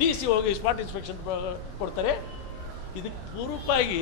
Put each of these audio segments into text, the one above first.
DC ಹೋಗಿ spot inspection ಕೊಡ್ತಾರೆ. ಇದಕ್ಕೆ ಪೂರ್ವಕವಾಗಿ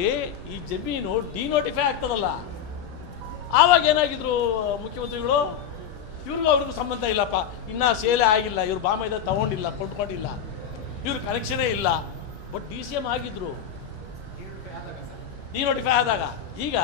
ಈ ಜಮೀನು ಡಿನೋಟಿಫೈ ಆಗ್ತದಲ್ಲ, ಆವಾಗ ಏನಾಗಿದ್ರು ಮುಖ್ಯಮಂತ್ರಿಗಳು, ಇವ್ರಿಗೂ ಅವ್ರಿಗೂ ಸಂಬಂಧ ಇಲ್ಲಪ್ಪ, ಇನ್ನೂ ಸೇಲೆ ಆಗಿಲ್ಲ, ಇವ್ರು ಬಾಮೈದ ತಗೊಂಡಿಲ್ಲ, ಕೊಂಡ್ಕೊಂಡಿಲ್ಲ, ಇವ್ರ ಕನೆಕ್ಷನೇ ಇಲ್ಲ, ಬಟ್ DCM ಆಗಿದ್ರು ಡಿನೋಟಿಫೈ ಆದಾಗ. ಈಗ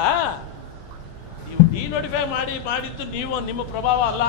ನೀವು ಡಿನೋಟಿಫೈ ಮಾಡಿದ್ದು ನೀವು, ನಿಮ್ಮ ಪ್ರಭಾವ ಅಲ್ಲ,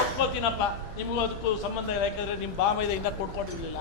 ಒಪ್ಕೋತೀನಪ್ಪ, ನಿಮಗೂ ಅದಕ್ಕೂ ಸಂಬಂಧ ಇಲ್ಲ, ಯಾಕಂದರೆ ನಿಮ್ಮ ಬಾಮೈದ ಇನ್ನೂ ಕೊಂಡ್ಕೊಂಡಿರಲಿಲ್ಲ.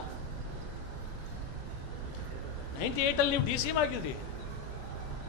98 ನೀವು DCM ಆಗಿದ್ರಿ,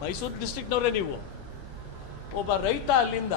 ಮೈಸೂರು ಡಿಸ್ಟ್ರಿಕ್ಟ್ನವರೇ ನೀವು. ಒಬ್ಬ ರೈತ ಅಲ್ಲಿಂದ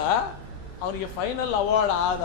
ಅವನಿಗೆ ಫೈನಲ್ ಅವಾರ್ಡ್ ಆದ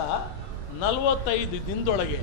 45 ದಿನದೊಳಗೆ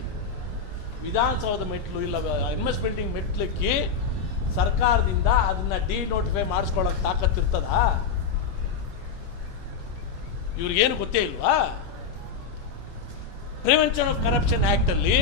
ವಿಧಾನಸೌಧ ಮೆಟ್ಲು ಇಲ್ಲ ಇನ್ವೆಸ್ಟ್ಮೆಂಟಿಂಗ್ ಮೆಟ್ಲಕ್ಕಿ ಸರ್ಕಾರದಿಂದ ಅದನ್ನ ಡಿನೋಟಿಫೈ ಮಾಡಿಸ್ಕೊಳ್ಳೋಕೆ ತಾಕತ್ತಿರ್ತದ? ಇವ್ರಿಗೇನು ಗೊತ್ತೇ ಇಲ್ವಾ? ಪ್ರಿವೆನ್ಷನ್ ಆಫ್ ಕರಪ್ಷನ್ ಆಕ್ಟ್ ಅಲ್ಲಿ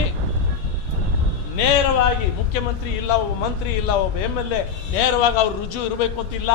ನೇರವಾಗಿ ಮುಖ್ಯಮಂತ್ರಿ ಇಲ್ಲ, ಒಬ್ಬ ಮಂತ್ರಿ ಇಲ್ಲ, ಒಬ್ಬ MLA ನೇರವಾಗಿ ಅವ್ರು ರುಜು ಇರಬೇಕು ಅಂತಿಲ್ಲ.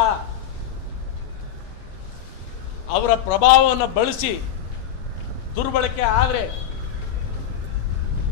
ಅವರ ಪ್ರಭಾವವನ್ನು ಬಳಸಿ ದುರ್ಬಳಕೆ ಆದರೆ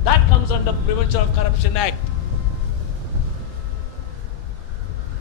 that comes under Prevention of Corruption Act.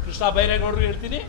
Krishna ಬೈರೇಗೌಡರಿಗೆ ಹೇಳ್ತೀನಿ,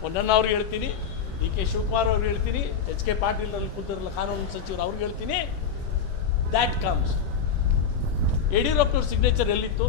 ಪೊನ್ನಣ್ಣ ಅವ್ರಿಗೆ ಹೇಳ್ತೀನಿ, DK ಶಿವಕುಮಾರ್ ಅವ್ರಿಗೆ ಹೇಳ್ತೀನಿ, HK ಪಾಟೀಲ್ ಅಲ್ಲಿ ಕೂತಿರಲ್ಲ ಕಾನೂನು ಸಚಿವರು ಅವ್ರಿಗೆ ಹೇಳ್ತೀನಿ, ದ್ಯಾಟ್ ಕಮ್ಸ್. ಯಡಿಯೂರಪ್ಪನವ್ರ ಸಿಗ್ನೇಚರ್ ಎಲ್ಲಿತ್ತು?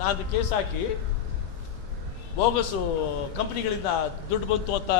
ನಾನು ಕೇಸ್ ಹಾಕಿ ಬೋಗಸು ಕಂಪ್ನಿಗಳಿಂದ ದುಡ್ಡು ಬಂತು ಅಂತ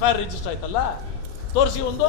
FIR ರಿಜಿಸ್ಟರ್ ಆಯ್ತಲ್ಲ, ತೋರಿಸಿ ಒಂದು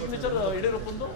ಸಿಗ್ನೇಚರ್ ಯಡಿಯೂರಪ್ಪಂದು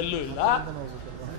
ಎಲ್ಲೂ ಇಲ್ಲ.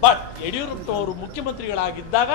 ಬಟ್ ಯಡಿಯೂರಪ್ಪನವರು ಮುಖ್ಯಮಂತ್ರಿಗಳಾಗಿದ್ದಾಗ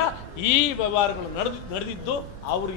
ಈ ವ್ಯವಹಾರಗಳು ನಡೆದಿದ್ದು ಅವರು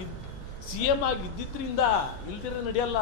CM ಆಗಿ ಇದ್ದಿದ್ರಿಂದ, ಇಲ್ದಿರ ನಡೆಯಲ್ಲ.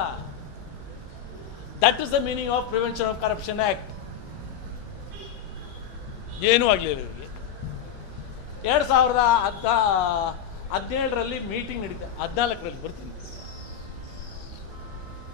That is the meaning of prevention of corruption act. ಏನೂ ಆಗಲಿಲ್ಲ ಇವರಿಗೆ. 2017ರಲ್ಲಿ ಮೀಟಿಂಗ್ ನಡೀತಾ, 14ರಲ್ಲಿ ಬರ್ತೀನಿ,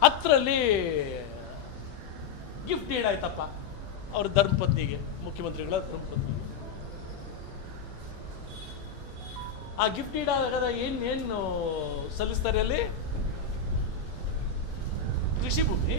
10ರಲ್ಲಿ ಗಿಫ್ಟ್ ಡೀಡ್ ಆಯ್ತಪ್ಪ ಅವ್ರ ಧರ್ಮಪತ್ನಿಗೆ, ಮುಖ್ಯಮಂತ್ರಿಗಳ ಧರ್ಮಪತ್ನಿಗೆ. ಆ ಗಿಫ್ಟ್ ಡೀಡ್ ಆದಾಗ ಏನು ಸಲ್ಲಿಸ್ತಾರೆ ಅಲ್ಲಿ? ಕೃಷಿ ಭೂಮಿ.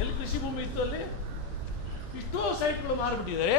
ಎಲ್ಲಿ ಕೃಷಿ ಭೂಮಿ ಇತ್ತು ಅಲ್ಲಿ ಇಷ್ಟೋ ಸೈಟ್ಗಳು ಮಾರ್ಬಿಟ್ಟಿದ್ದಾರೆ.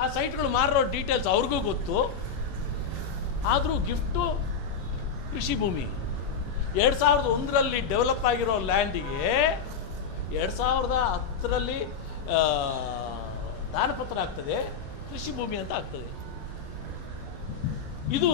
ಆ ಸೈಟ್ಗಳು ಮಾರೋ ಡೀಟೇಲ್ಸ್ ಅವ್ರಿಗೂ ಗೊತ್ತು, ಆದರೂ ಗಿಫ್ಟು ಕೃಷಿ ಭೂಮಿ. 2001ರಲ್ಲಿ ಡೆವಲಪ್ ಆಗಿರೋ ಲ್ಯಾಂಡಿಗೆ 2010ರಲ್ಲಿ ದಾನಪತ್ರ ಆಗ್ತದೆ, ಕೃಷಿ ಭೂಮಿ ಅಂತ ಆಗ್ತದೆ. ಇದು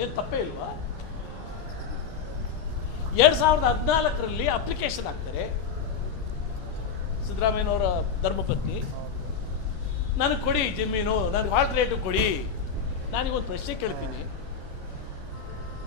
ಏನು ತಪ್ಪೇ ಇಲ್ವಾ? 2014ರಲ್ಲಿ ಅಪ್ಲಿಕೇಶನ್ ಹಾಕ್ತಾರೆ ಸಿದ್ದರಾಮಯ್ಯನವರ ಧರ್ಮಪತ್ನಿ, ನನಗೆ ಕೊಡಿ ಜಮೀನು, ನನಗೆ ಆಲ್ಟರ್ನೇಟಿವ್ ಕೊಡಿ. ನಾನೀಗೊಂದು ಪ್ರಶ್ನೆ ಕೇಳ್ತೀನಿ,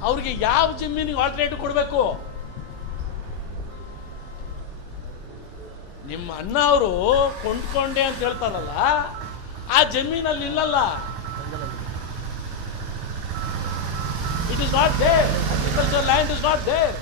ಅವ್ರಿಗೆ ಯಾವ ಜಮೀನಿಗೆ ಆಲ್ಟರ್ನೇಟಿವ್ ಕೊಡಬೇಕು? ನಿಮ್ಮ ಅಣ್ಣ ಅವರು ಕೊಂಡ್ಕೊಂಡೆ ಅಂತ ಹೇಳ್ತಾರಲ್ಲ, ಆ ಜಮೀನಲ್ಲಿ ಇಲ್ಲಲ್ಲ, it is not there, agriculture land is not there.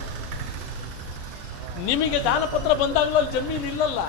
ನಿಮಗೆ ದಾನಪತ್ರ ಬಂದಾಗಲೂ ಅಲ್ಲಿ ಜಮೀನು ಇಲ್ಲಲ್ಲ,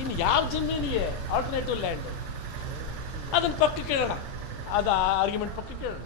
ಇನ್ನು ಯಾವ ಜಮೀನಿಗೆ ಆಲ್ಟರ್ನೇಟಿವ್ ಲ್ಯಾಂಡ್? ಅದನ್ನು ಪಕ್ಕಕ್ಕೆ ಕೇಳೋಣ, ಅದು ಆರ್ಗ್ಯುಮೆಂಟ್ ಪಕ್ಕಕ್ಕೆ ಕೇಳೋಣ.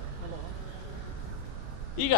ಈಗ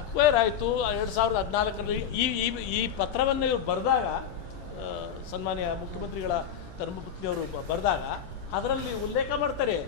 ಅಕ್ವೈರ್ ಆಯಿತು 2014ರಲ್ಲಿ. ಈ ಪತ್ರವನ್ನು ಇವರು ಬರೆದಾಗ, ಸನ್ಮಾನ್ಯ ಮುಖ್ಯಮಂತ್ರಿಗಳ ಧರ್ಮಪತ್ನಿಯವರು ಬರೆದಾಗ ಅದರಲ್ಲಿ ಉಲ್ಲೇಖ ಮಾಡ್ತಾರೆ,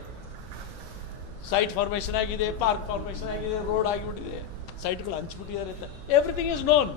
ಸೈಟ್ ಫಾರ್ಮೇಷನ್ ಆಗಿದೆ, ಪಾರ್ಕ್ ಫಾರ್ಮೇಷನ್ ಆಗಿದೆ, ರೋಡ್ ಆಗಿಬಿಟ್ಟಿದೆ, ಸೈಟ್ಗಳು ಹಂಚ್ಬಿಟ್ಟಿದ್ದಾರೆ ಅಂತ. Everything is known.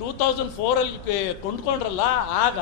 2004ರಲ್ಲಿ ಕೊಂಡ್ಕೊಂಡ್ರಲ್ಲ, ಆಗ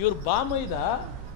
ಇವ್ರು ಬಾಮೈದ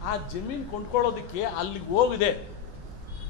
ಆ ಜಮೀನು ಕೊಂಡ್ಕೊಳ್ಳೋದಕ್ಕೆ ಅಲ್ಲಿಗೆ ಹೋಗಿದೆ,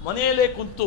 ಮನೆಯಲ್ಲೇ ಕುಂತು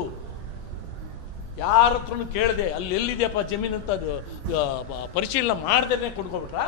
ಯಾರ ಹತ್ರನೂ ಕೇಳಿದೆ, ಅಲ್ಲಿ ಎಲ್ಲಿದೆಯಪ್ಪ ಜಮೀನು ಅಂತ ಪರಿಶೀಲನೆ ಮಾಡ್ದೇನೆ ಕೊಂಡ್ಕೊಬಿಟ್ರ?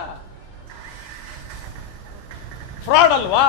ಫ್ರಾಡ್ ಅಲ್ವಾ?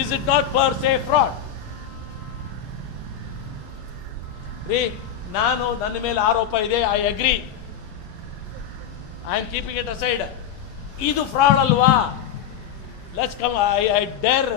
Is it not per se fraud? ರೀ, ನನ್ನ ಮೇಲೆ ಆರೋಪ ಇದೆ, I agree, I am keeping it aside. ಇದು ಫ್ರಾಡ್ ಅಲ್ವಾ? Let's come, I dare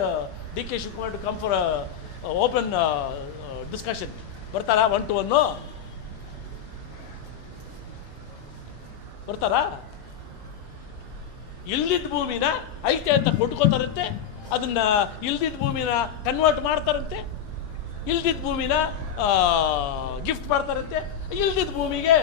DK Shivakumar to come for open discussion. ಬರ್ತಾರಾ? 1 to 1 ಬರ್ತಾರಾ? ಇಲ್ದಿದ್ದ ಭೂಮಿನ ಐತೆ ಅಂತ ಕೊಟ್ಕೋತಾರಂತೆ, ಅದನ್ನ ಇಲ್ದಿದ್ದ ಭೂಮಿನ ಕನ್ವರ್ಟ್ ಮಾಡ್ತಾರಂತೆ, ಇಲ್ದಿದ್ದ ಭೂಮಿನ ಗಿಫ್ಟ್ ಮಾಡ್ತಾರಂತೆ, ಇಲ್ದಿದ್ದ ಭೂಮಿಗೆ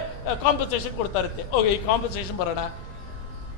ಕಾಂಪನ್ಸೇಷನ್ ಕೊಡ್ತಾರಂತೆ. ಓಕೆ, ಈ ಕಾಂಪನ್ಸೇಷನ್ ಬರೋಣ.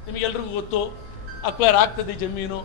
ನಿಮಗೆಲ್ರಿಗೂ ಗೊತ್ತು, ಅಕ್ವೈರ್ ಆಗ್ತದೆ ಜಮೀನು.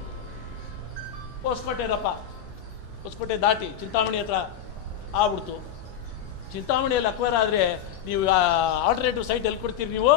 ಹೊಸಕೋಟೆನಪ್ಪ, ಹೊಸಕೋಟೆ ದಾಟಿ ಚಿಂತಾಮಣಿ ಹತ್ರ ಆಗ್ಬಿಡ್ತು. ಚಿಂತಾಮಣಿಯಲ್ಲಿ ಅಕ್ವೈರ್ ಆದರೆ ನೀವು ಆಲ್ಟರ್ನೇಟಿವ್ ಸೈಟ್ ಎಲ್ಲಿ ಕೊಡ್ತೀರಿ ನೀವು?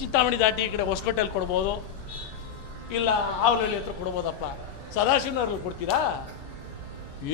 ಚಿಂತಾಮಣಿ ದಾಟಿ ಈ ಕಡೆ ಹೊಸಕೋಟೆಯಲ್ಲಿ ಕೊಡ್ಬೋದು, ಇಲ್ಲ ಆವಲಹಳ್ಳಿ ಹತ್ರ ಕೊಡ್ಬೋದಪ್ಪ. ಸದಾಶಿವನಗರಲ್ಲಿ ಕೊಡ್ತೀರಾ?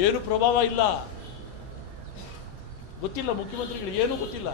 ಏನು ಪ್ರಭಾವ ಇಲ್ಲ, ಗೊತ್ತಿಲ್ಲ ಮುಖ್ಯಮಂತ್ರಿಗಳಿಗೆ, ಏನೂ ಗೊತ್ತಿಲ್ಲ.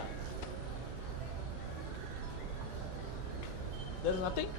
There is nothing.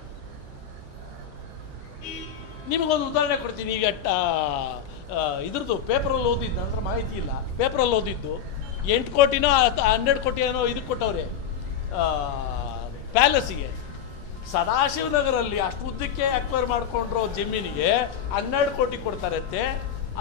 ನಿಮಗೊಂದು ಉದಾಹರಣೆ ಕೊಡ್ತೀನಿ. ಈಗ ಇದ್ರದ್ದು ಪೇಪರಲ್ಲಿ ಓದಿದ್ದು, ನಂತರ ಮಾಹಿತಿ ಇಲ್ಲ, ಪೇಪರಲ್ಲಿ ಓದಿದ್ದು 8 ಕೋಟಿನೋ 12 ಕೋಟಿ ಏನೋ ಇದಕ್ಕೆ ಕೊಟ್ಟವ್ರೆ ಪ್ಯಾಲೇಸಿಗೆ. ಸದಾಶಿವನಗರಲ್ಲಿ ಅಷ್ಟು ಉದ್ದಕ್ಕೆ ಅಕ್ವೈರ್ ಮಾಡಿಕೊಂಡ್ರೋ ಜಮೀನಿಗೆ 12 ಕೋಟಿ ಕೊಡ್ತಾರಂತೆ.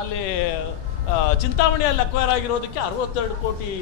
ಅಲ್ಲಿ ಚಿಂತಾಮಣಿಯಲ್ಲಿ ಅಕ್ವೈರ್ ಆಗಿರೋದಕ್ಕೆ 62 ಕೋಟಿ.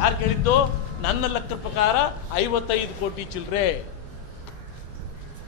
ಯಾರು ಕೇಳಿದ್ದು? ನನ್ನ ಲೆಕ್ಕದ ಪ್ರಕಾರ 55 ಕೋಟಿ ಚಿಲ್ಲರೆ.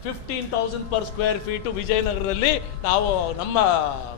15,000 per square feet ವಿಜಯನಗರದಲ್ಲಿ ನಾವು ನಮ್ಮ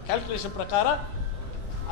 ಕ್ಯಾಲ್ಕುಲೇಷನ್ ಪ್ರಕಾರ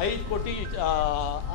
5 ಕೋಟಿ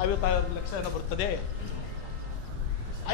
56 ಲಕ್ಷ ಏನೋ ಬರ್ತದೆ.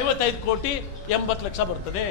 55 ಕೋಟಿ 80 ಲಕ್ಷ ಬರ್ತದೆ.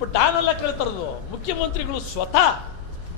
ಬಟ್ ನಾನೆಲ್ಲ ಕೇಳ್ತಾರದು, ಮುಖ್ಯಮಂತ್ರಿಗಳು ಸ್ವತಃ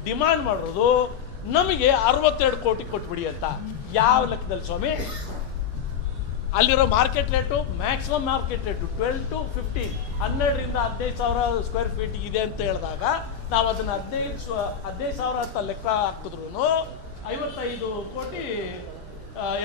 ಡಿಮಾಂಡ್ ಮಾಡಿರೋದು ನಮಗೆ 62 ಕೋಟಿ ಕೊಟ್ಬಿಡಿ ಅಂತ. ಯಾವ ಲೆಕ್ಕದಲ್ಲಿ ಸ್ವಾಮಿ? ಅಲ್ಲಿರೋ market rate, maximum market rate 12 to 15, 12ರಿಂದ 15,000 square feet ಇದೆ ಅಂತ ಹೇಳಿದಾಗ ನಾವು ಅದನ್ನು 15,000 ಅಂತ ಲೆಕ್ಕ ಹಾಕಿದ್ರು 55 ಕೋಟಿ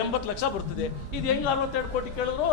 80 ಲಕ್ಷ ಬರ್ತದೆ. ಇದು ಹೆಂಗೆ 62 ಕೋಟಿ ಕೇಳಿದ್ರು?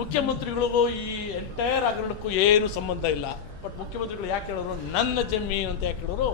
ಮುಖ್ಯಮಂತ್ರಿಗಳಿಗೂ ಈ ಎಂಟೈರ್ ಹಗರಣಕ್ಕೂ ಏನು ಸಂಬಂಧ ಇಲ್ಲ. ಬಟ್ ಮುಖ್ಯಮಂತ್ರಿಗಳು ಯಾಕೆ ಹೇಳಿದ್ರು ನನ್ನ ಜಮೀನು ಅಂತ ಯಾಕೆ ಹೇಳಿದ್ರು?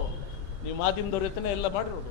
ನೀವು ಮಾಧ್ಯಮದವ್ರ ಜೊತೆ ಎಲ್ಲ ಮಾಡಿರೋದು,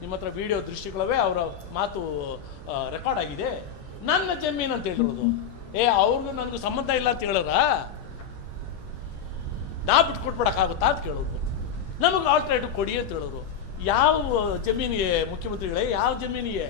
ನಿಮ್ಮ ಹತ್ರ ವಿಡಿಯೋ ದೃಶ್ಯಗಳವೇ, ಅವರ ಮಾತು ರೆಕಾರ್ಡ್ ಆಗಿದೆ. ನನ್ನ ಜಮೀನು ಅಂತ ಹೇಳಿರೋದು. ಅವ್ರಿಗೂ ನನಗೂ ಸಂಬಂಧ ಇಲ್ಲ ಅಂತ ಹೇಳಿದ್ರ ನಾ ಬಿಟ್ಕೊಟ್ಬಿಡಕ್ಕಾಗುತ್ತಾ ಅಂತ ಕೇಳೋದು. ನಮಗೆ ಆಲ್ಟರ್ನೇಟಿವ್ ಕೊಡಿ ಅಂತ ಹೇಳೋರು. ಯಾವ ಜಮೀನಿಗೆ ಮುಖ್ಯಮಂತ್ರಿಗಳೇ? ಯಾವ ಜಮೀನಿಗೆ?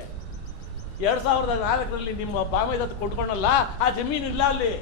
2004ರಲ್ಲಿ ನಿಮ್ಮ ಬಾಮೈದತ್ತು ಕೊಂಡ್ಕೊಂಡಲ್ಲ, ಆ ಜಮೀನು ಇಲ್ಲ ಅಲ್ಲಿ.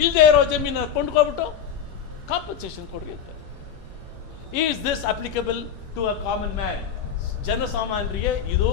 ಇಲ್ಲದೆ ಇರೋ ಜಮೀನು ಕೊಂಡ್ಕೊಬಿಟ್ಟು ಕಾಂಪನ್ಸೇಷನ್ ಕೊಡ್ರಿ ಅಂತ. Is this applicable to a common man? ಜನಸಾಮಾನ್ಯರಿಗೆ ಇದು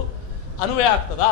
ಅನ್ವಯ ಆಗ್ತದಾ?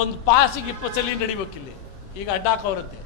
ಒಂದು ಪಾಸಿಗೆ 20 ಸಲ ನಡಿಬೇಕಿಲ್ಲಿ. ಈಗ ಅಡ್ಡ ಹಾಕೋರಂತೆ.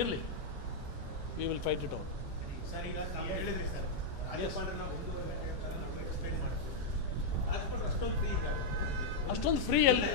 ಇರಲಿ, we will fight it out. ಅಷ್ಟೊಂದು ಫ್ರೀ ಅಲ್ಲಿ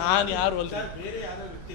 ನಾನು ಯಾರು ಅಲ್ಲ. ಬೇರೆ ಯಾರೋ ವ್ಯಕ್ತಿ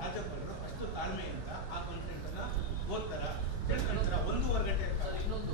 ರಾಜ್ಯಪಾಲರು ಅಷ್ಟು ತಾಳ್ಮೆಯಿಂದ ಆ ಕಾನ್ಫಿಡೆಂಟ್ ಅನ್ನ ಓದ್ತಾರ, ತಿಳ್ಕೊಂತಾರ. 1.5 ಗಂಟೆ ಇನ್ನೊಂದು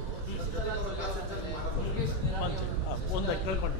ಒಂದು ಕೇಳ್ಕೊಂಡು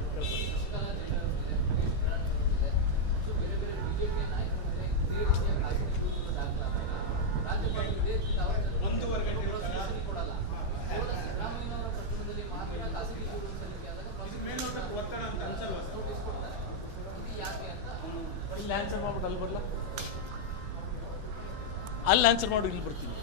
1.5 ಗಂಟೆ ಕೊಡಲ್ಲ. ಒತ್ತಡ ಅಂತ ಅನ್ಸಲ್ವಾ ಸರ್? ಇಲ್ಲಿ ಆನ್ಸರ್ ಮಾಡ್ಬಿಟ್ಟು ಅಲ್ಲಿ ಬರಲ್ಲ, ಅಲ್ಲಿ ಆನ್ಸರ್ ಮಾಡಿ ಇಲ್ಲಿ ಬರ್ತೀನಿ.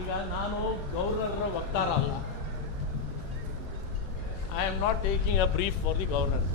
ಈಗ ನಾನು ಗವರ್ನರ್ ವಕ್ತಾರ ಅಲ್ಲ. I am not taking a brief for the governor.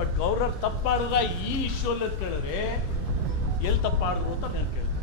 But governor ತಪ್ಪು ಮಾಡಿದ್ರೆ ಈ ಇಶ್ಯೂ ಅಲ್ಲಿ ಕೇಳಿದ್ರೆ ಎಲ್ಲಿ ತಪ್ಪು ಮಾಡಿದ್ರು ಅಂತ ನಾನು ಕೇಳ್ತೀನಿ.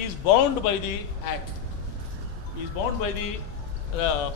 Is bound by the act, is bound by the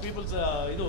peoples ಇದು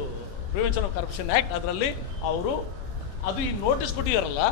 ಪ್ರಿವೆನ್ಷನ್ ಆಫ್ ಕರಪ್ಷನ್ ಆ್ಯಕ್ಟ್. ಅದರಲ್ಲಿ ಅವರು ಅದು ಈ ನೋಟಿಸ್ ಕೊಟ್ಟಿದ್ದಾರಲ್ಲ,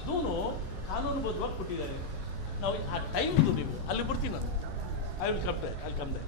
ಅದೂ ಕಾನೂನುಬದ್ಧವಾಗಿ ಕೊಟ್ಟಿದ್ದಾರೆ. ನಾವು ಆ ಟೈಮ್ದು ನೀವು ಅಲ್ಲಿ ಬರ್ತೀನಿ ನಾನು. I will come there.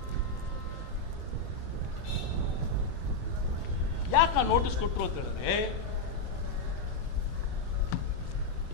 ಯಾಕೆ ಆ ನೋಟಿಸ್ ಕೊಟ್ಟರು ಅಂತ ಹೇಳಿದ್ರೆ,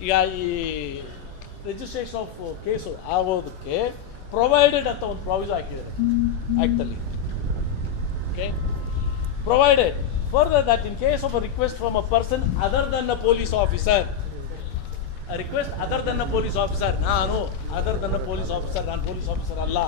ಈಗ ಈ ರಿಜಿಸ್ಟ್ರೇಷನ್ ಆಫ್ ಕೇಸು ಆಗೋದಕ್ಕೆ ಪ್ರೊವೈಡೆಡ್ ಅಂತ ಒಂದು ಪ್ರಾವಿಸ್ ಹಾಕಿದ್ದಾರೆ ಆ್ಯಕ್ಟಲ್ಲಿ. Okay, provided further that in case of a request from a person other than a police officer, a request other than a police officer, ನಾನು other than a police officer, ನಾನು police officer ಅಲ್ಲ,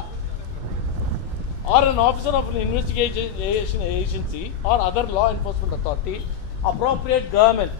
or an officer of an investigation agency or other law enforcement authority, appropriate government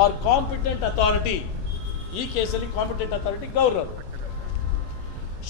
or competent authority, ಈ ಕೇಸಲ್ಲಿ competent authority governor,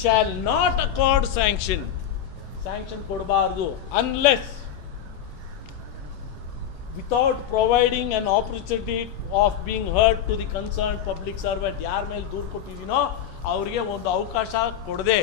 shall not accord sanction ಕೊಡಬಾರ್ದು unless without providing an opportunity of being heard to the concerned public servant. ಯಾರ ಮೇಲೆ ದೂರು ಕೊಟ್ಟಿದ್ದೀನೋ ಅವ್ರಿಗೆ ಒಂದು ಅವಕಾಶ ಕೊಡದೆ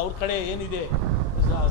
ಅವ್ರ ಕಡೆ ಏನಿದೆ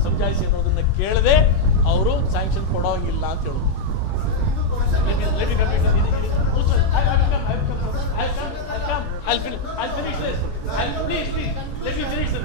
ಸಮಜಾಯಿಸಿ ಅನ್ನೋದನ್ನು ಕೇಳದೆ ಅವರು ಸ್ಯಾಂಕ್ಷನ್ ಕೊಡೋಂಗಿಲ್ಲ ಅಂತ ಹೇಳೋದು. I'll finish this. Please, let me finish this.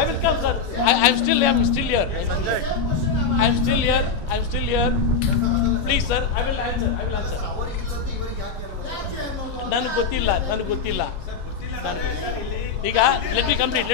I will come, sir. I'm still here. I'm still here. Please, sir. I will answer. ನನಗೆ ಗೊತ್ತಿಲ್ಲ. ಈಗ ಲೆಟ್ ಮಿ ಕಂಪ್ಲೀಟ್.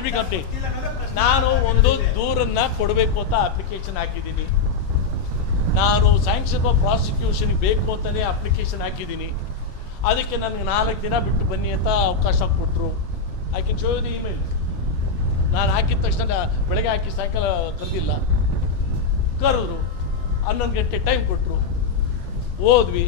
ನಾನು ಒಂದು ದೂರನ್ನು ಕೊಡಬೇಕು ಅಂತ ಅಪ್ಲಿಕೇಶನ್ ಹಾಕಿದ್ದೀನಿ. ನಾನು ಸ್ಯಾಂಕ್ಷನ್ ಆಫ್ ಪ್ರಾಸಿಕ್ಯೂಷನ್ಗೆ ಬೇಕು ಅಂತಲೇ ಅಪ್ಲಿಕೇಶನ್ ಹಾಕಿದ್ದೀನಿ. ಅದಕ್ಕೆ ನನಗೆ 4 ದಿನ ಬಿಟ್ಟು ಬನ್ನಿ ಅಂತ ಅವಕಾಶ ಕೊಟ್ಟರು. I can show you the email. ನಾನು ಹಾಕಿದ ತಕ್ಷಣ ಬೆಳಗ್ಗೆ ಹಾಕಿ ಸಾಯಂಕಾಲ ಕರೆದ್ರು 11 ಗಂಟೆ ಟೈಮ್ ಕೊಟ್ಟರು. ಹೋದ್ವಿ.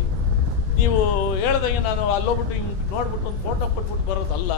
ನೀವು ಹೇಳ್ದಂಗೆ ನಾನು ಅಲ್ಲೋಗ್ಬಿಟ್ಟು ಹಿಂಗೆ ನೋಡ್ಬಿಟ್ಟು ಒಂದು ಫೋಟೋ ಕೊಟ್ಬಿಟ್ಟು ಬರೋದಲ್ಲ.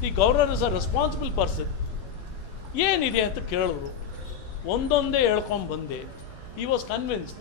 The governor is a responsible person. ಏನಿದೆ ಅಂತ ಕೇಳಿದ್ರು. ಒಂದೊಂದೇ ಹೇಳ್ಕೊಂಡು ಬಂದೆ. ಈ ವಾಸ್ ಕನ್ವಿನ್ಸ್.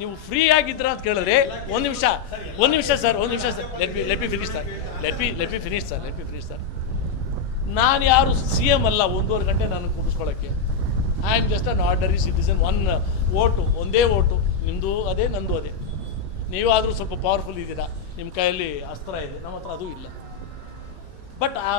ನೀವು ಫ್ರೀ ಆಗಿದ್ರ ಅಂತ ಕೇಳಿದ್ರೆ ಒಂದು ನಿಮಿಷ sir let me finish sir. ನಾನು ಯಾರು CM ಅಲ್ಲ 1.5 ಗಂಟೆ ನನಗೆ ಕೂಡಿಸ್ಕೊಳ್ಳೋಕ್ಕೆ. I am just an ordinary citizen. ಒಂದೇ ಓಟು. ನಿಮ್ಮದು ಅದೇ, ನಂದು ಅದೇ. ನೀವಾದರೂ ಸ್ವಲ್ಪ ಪವರ್ಫುಲ್ ಇದ್ದೀರಾ, ನಿಮ್ಮ ಕೈಯಲ್ಲಿ ಅಸ್ತ್ರ ಇದೆ, ನಮ್ಮ ಹತ್ರ ಅದು ಇಲ್ಲ. ಬಟ್ ಆ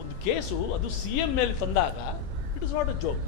ಒಂದು ಕೇಸು ಅದು CM ಮೇಲೆ ತಂದಾಗ it is not a joke.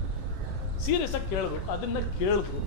Serious ಆಗಿ ಕೇಳಿದ್ರು. ಅದನ್ನು ಕೇಳಿದ್ರು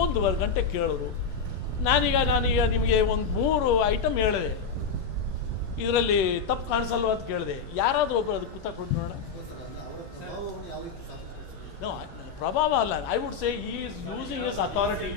1.5 ಗಂಟೆ ಕೇಳಿದ್ರು. ನಾನೀಗ ನಿಮಗೆ ಒಂದು 3 ಐಟಮ್ ಹೇಳಿದೆ. ಇದರಲ್ಲಿ ತಪ್ಪು ಕಾಣಿಸಲ್ವ ಅಂತ ಕೇಳಿದೆ. ಯಾರಾದರೂ ಒಬ್ಬರು ಅದಕ್ಕೆ ಕೂತ್ಕೊಂಡು ನೋಡೋಣ. ನೋ, ಪ್ರಭಾವ ಅಲ್ಲ. I would say he is using his authority.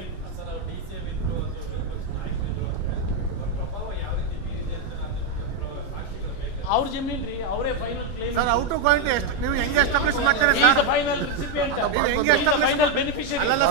ಅವ್ರ ಜಮೀನ್ ರೀ, ಅವರೇ final claim. Sir out going ನೀವು ಹೆಂಗೆ ಎಸ್ಟಾಬ್ಲಿಷ್ ಮಾಡ್ತೀರಾ ಸರ್? ಫೈನಲ್ ರಿಸಿಪಿಯೆಂಟ್, ನೀವು ಹೆಂಗೆ ಎಸ್ಟಾಬ್ಲಿಷ್ ಫೈನಲ್ ಬೆನಿಫಿಷಿಯರಿ. ಅಲ್ಲಲ್ಲ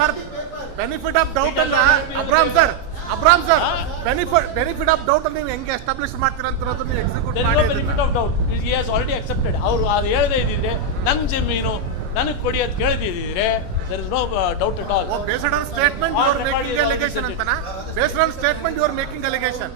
ಸರ್ ಬೆನಿಫಿಟ್ ಆಫ್ ಡೌಟ್ ಅಲ್ಲ ಅಬ್ರಾಮ್ ಸರ್ ಬೆನಿಫಿಟ್ ಆಫ್ ಡೌಟ್ ನೀವು ಹೆಂಗೆ ಎಸ್ಟಾಬ್ಲಿಷ್ ಮಾಡ್ತೀರಾ ಅಂತ ನೀವು ಎಕ್ಸಿಕ್ಯೂಟ್ ಮಾಡಿ. Benefit of doubt he has already accepted. ಅವರು ಅದು ಹೇಳದೇ ಇದ್ದಿದ್ರೆ ನನ್ನ ಜಮೀನು ನನಗೆ ಕೊಡಿ ಅಂತ ಕೇಳ್ದಿದ್ರೆ there is no doubt at all. Based on statement you are making allegation ಅಂತನಾ? Based on statement you are making allegation.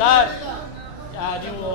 Sir, ನೀವು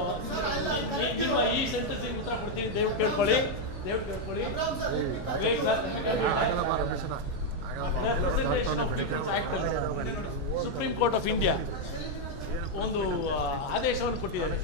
ನಿಮ್ಮ ಈ ಸೆಂಟೆನ್ಸಿಗೆ ಉತ್ತರ ಕೊಡ್ತೀನಿ. ದಯವಿಟ್ಟು ಕೇಳ್ಕೊಳ್ಳಿ. ಸುಪ್ರೀಂ ಕೋರ್ಟ್ ಆಫ್ ಇಂಡಿಯಾ ಒಂದು ಆದೇಶವನ್ನು ಕೊಟ್ಟಿದ್ದಾರೆ.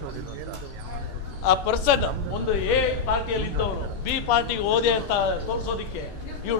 ಆ ಪರ್ಸನ್ ಒಂದು A ಪಾರ್ಟಿಯಲ್ಲಿ ಇದ್ದವನು B ಪಾರ್ಟಿಗೆ ಹೋದೆ ಅಂತ ತೋರಿಸೋದಕ್ಕೆ you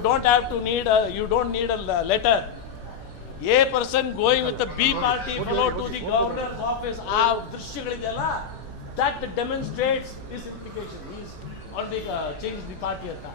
don't need a letter. A person going with the B party follow to the governor's office. ಆ ದೃಶ್ಯಗಳಿದೆಯಲ್ಲ, that demonstrates his implication. He is already changed the party ಅಂತ.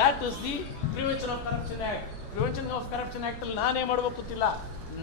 That is the Prevention of Corruption Act. Prevention of Corruption Act ಅಲ್ಲಿ ನಾನೇ ಮಾಡಬೇಕು ಗೊತ್ತಿಲ್ಲ.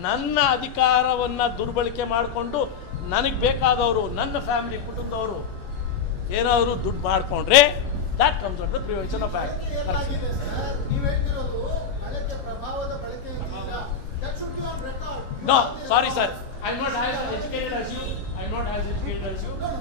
ನನ್ನ ಅಧಿಕಾರವನ್ನು ದುರ್ಬಳಕೆ ಮಾಡಿಕೊಂಡು ನನಗೆ ಬೇಕಾದವರು, ನನ್ನ ಫ್ಯಾಮಿಲಿ ಕುಟುಂಬದವರು ಏನಾದರೂ ದುಡ್ಡು ಮಾಡಿಕೊಂಡ್ರೆ that comes under the Prevention of Act. No, sorry sir. I'm not as educated as you.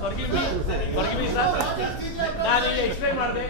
Forgive me, sir. ನಾನು ಎಕ್ಸ್ಪ್ಲೈನ್ ಮಾಡಿದೆ.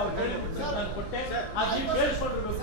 ಅವ್ರು ಕೇಳಿದ್ರು, ನಾನು ಕೊಟ್ಟೆ. ಅದು ನೀವು ಕೇಳಿಸ್ಕೊಂಡಿರ್ಬೇಕು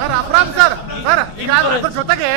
ಸರ್. ಅಬ್ರಾಮ್ ಸರ್ ಈಗ ಅದ್ರ ಜೊತೆಗೆ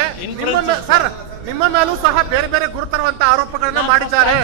ನಿಮ್ಮ ಮೇಲೂ ಸಹ ಬೇರೆ ಗುರುತರವಂತ ಆರೋಪಗಳನ್ನ ಮಾಡಿದ್ದಾರೆ.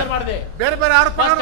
ಬೇರೆ ಆರೋಪಗಳನ್ನು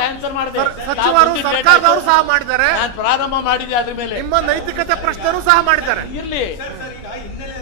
ಸಚಿವರು, ಸರ್ಕಾರದವರು ಸಹ ಮಾಡಿದ್ದಾರೆ. ನಾನು ಪ್ರಾರಂಭ ಮಾಡಿದೆ ಅದ್ರ ಮೇಲೆ. ನಿಮ್ಮ ನೈತಿಕತೆ ಪ್ರಶ್ನೆನೂ ಸಹ ಮಾಡಿದ್ದಾರೆ. ಇರ್ಲಿ. ಸರ್ ಈಗ ಹಿನ್ನೆಲೆ